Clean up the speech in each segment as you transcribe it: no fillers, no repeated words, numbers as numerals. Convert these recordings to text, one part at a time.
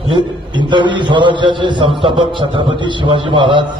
हिंदवी स्वराज्याचे संस्थापक छत्रपती शिवाजी महाराज,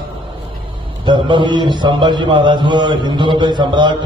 धर्मवीर संभाजी महाराज व हिंदू हृदय सम्राट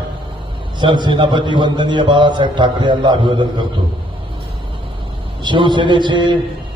सरसेनापती वंदनीय बाळासाहेब ठाकरे यांना अभिवादन करतो। शिवसेनेचे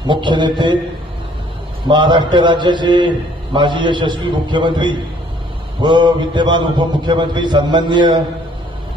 मुख्य नेते, महाराष्ट्र राज्याचे माजी यशस्वी मुख्यमंत्री व विद्यमान उपमुख्यमंत्री सन्माननीय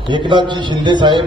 एकनाथजी शिंदे साहेब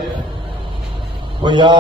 व या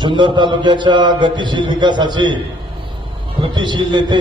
जुन्नर तालुक्याच्या गतिशील विकासाचे कृतिशील नेते,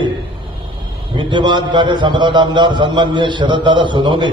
विद्यमान कार्यसम्राट आमदार सन्माननीय शरददादा सोनवणे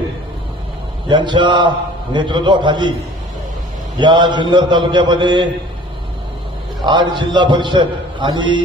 यांच्या नेतृत्वाखाली या जुन्नर तालुक्यामध्ये 8 जिल्हा परिषद आणि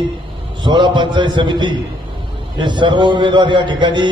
16 पंचायत समिती हे सर्व उमेदवार या ठिकाणी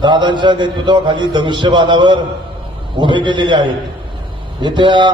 दादांच्या नेतृत्वाखाली धनुष्यबाणावर उभे केलेले आहेत। येत्या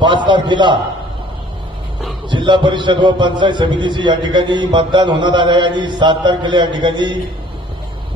5 तारखेला जिल्हा परिषद व पंचायत समितीची या ठिकाणी मतदान होणार आहे आणि 7 तारखेला या ठिकाणी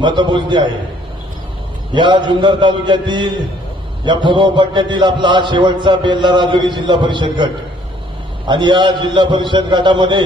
मतमोजणी आहे। या जुन्नर तालुक्यातील या पूर्व पट्ट्यातील आपला हा शेवटचा बेल्ला राजुरी जिल्हा परिषद गट आणि या जिल्हा परिषद गटामध्ये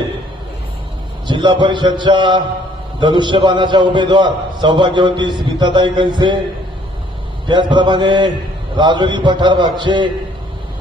जिल्हा परिषदच्या धनुष्यबाणाच्या उमेदवार सौभाग्यवती स्मिताताई कंसे, त्याचप्रमाणे राजुरी पठार भागचे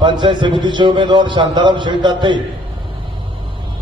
पंचायत समितीचे उमेदवार शांताराम शेळकाते,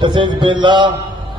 तसेच बेल्ला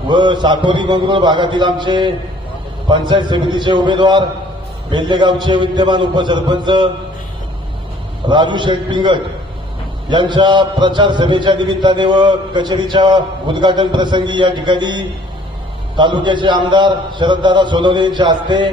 व साकोरी मंगरूळ भागातील आमचे पंचायत समितीचे उमेदवार बेल्लेगावचे विद्यमान उपसरपंच राजू शेटपिंगट यांच्या प्रचार सभेच्या निमित्ताने व कचेरीच्या उद्घाटन प्रसंगी या ठिकाणी तालुक्याचे आमदार शरददादा सोनवणे यांच्या हस्ते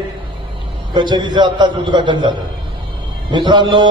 कचेरीचं आत्ताच उद्घाटन झालं। मित्रांनो,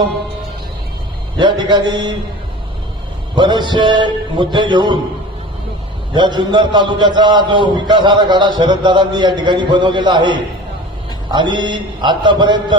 या ठिकाणी बरेचसे मुद्दे घेऊन या जुन्नर तालुक्याचा जो विकास आराखडा शरददादांनी या ठिकाणी बनवलेला आहे आणि आतापर्यंत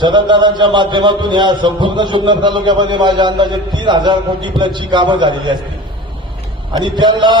शरददादांच्या माध्यमातून या संपूर्ण जुन्नर तालुक्यामध्ये माझ्या अंदाजे 3,000 कोटी प्लसची कामं झालेली असतील आणि त्यांना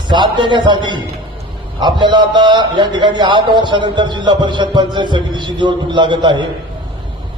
साथ देण्यासाठी आपल्याला आता या ठिकाणी 8 वर्षानंतर जिल्हा परिषद पंचायत समितीची निवडणूक लागत आहे।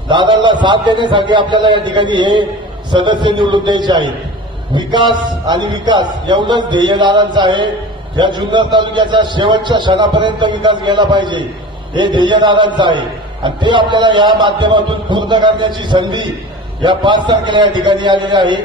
दादांना साथ देण्यासाठी आपल्याला या ठिकाणी हे सदस्य निवडून द्यायचे आहेत। विकास आणि विकास एवढंच ध्येय दादांचं आहे। या जुन्नर तालुक्याच्या शेवटच्या क्षणापर्यंत विकास गेला पाहिजे हे ध्येय दादांचं आहे आणि ते आपल्याला या माध्यमातून पूर्ण करण्याची संधी या 5 तारखेला या ठिकाणी आलेली आहे।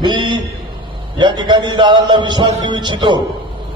मी या ठिकाणी दादांना विश्वास देऊ इच्छितो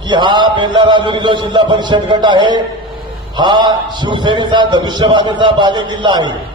की हा बेल्ला राजुरी जो जिल्हा परिषद गट आहे हा शिवसेनेचा धनुष्यबाणाचा बालेकिल्ला आहे।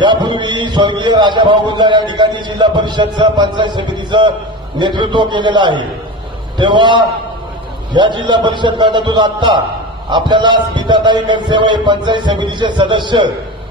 यापूर्वी स्वर्गीय राजाभाऊ गुंजाळ या ठिकाणी जिल्हा परिषदचं पंचायत समितीचं नेतृत्व केलेलं आहे, तेव्हा या जिल्हा परिषद गटातून आता आपल्याला स्मिताताई कंसे व पंचायत समितीचे सदस्य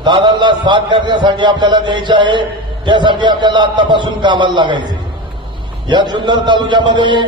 दादांना साथ करण्यासाठी आपल्याला द्यायचे आहे। त्यासाठी आपल्याला आतापासून कामाला लागायचे। या जुन्नर तालुक्यामध्ये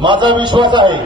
माझा विश्वास आहे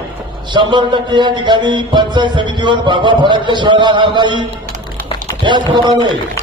100% या ठिकाणी पंचायत समितीवर भागवा फडकल्याशिवाय राहणार नाही। त्याचप्रमाणे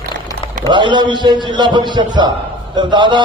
राहिला विषय जिल्हा परिषदचा, तर दादा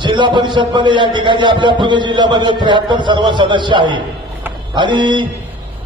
जिल्हा परिषदमध्ये या ठिकाणी आपल्या पुणे जिल्ह्यामध्ये 73 सर्व सदस्य आहेत आणि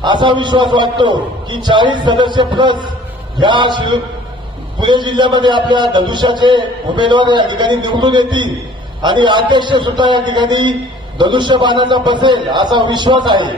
असा विश्वास वाटतो की 40 सदस्य प्लस या पुणे जिल्ह्यामध्ये आपल्या धनुष्याचे उमेदवार या ठिकाणी निवडून येतील आणि अध्यक्ष सुद्धा या ठिकाणी धनुष्यबाणाचा बसेल असा विश्वास आहे।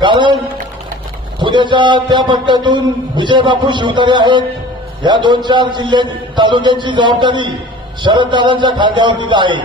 कारण पुण्याच्या त्या पट्ट्यातून विजयबापू शिवतारे आहेत। या 2-4 जिल्हे तालुक्यांची जबाबदारी शरददादांच्या खांद्यावरती आहे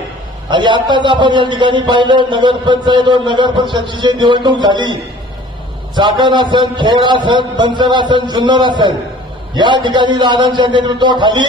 आणि आताच आपण या ठिकाणी पाहिलं नगरपंचायत व नगर परिषदची जी निवडणूक झाली, चाकण असेल, खेड असेल, मंचर असेल, जुन्नर असेल, या ठिकाणी दादांच्या नेतृत्वाखाली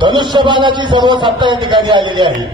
धनुष्यबाणाची सर्व सत्ता या ठिकाणी आलेली आहे।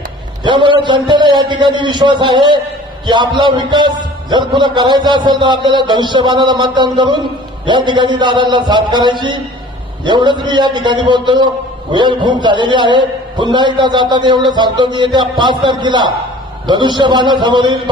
त्यामुळे जनतेला या ठिकाणी विश्वास आहे की आपला विकास जर पुन्हा करायचा असेल तर आपल्याला धनुष्यबाणाला मतदान करून या ठिकाणी दादांना साथ करायची। एवढंच मी या ठिकाणी बोलतो। वेळ खूप झालेली आहे। पुन्हा एकदा जाताना एवढं सांगतो की येत्या 5 तारखेला धनुष्यबाणासमोरील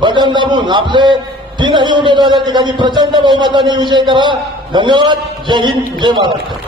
बटन दाबून आपले 3ही उमेदवार या ठिकाणी प्रचंड बहुमताने विजय करा। धन्यवाद। जय हिंद, जय महाराष्ट्र।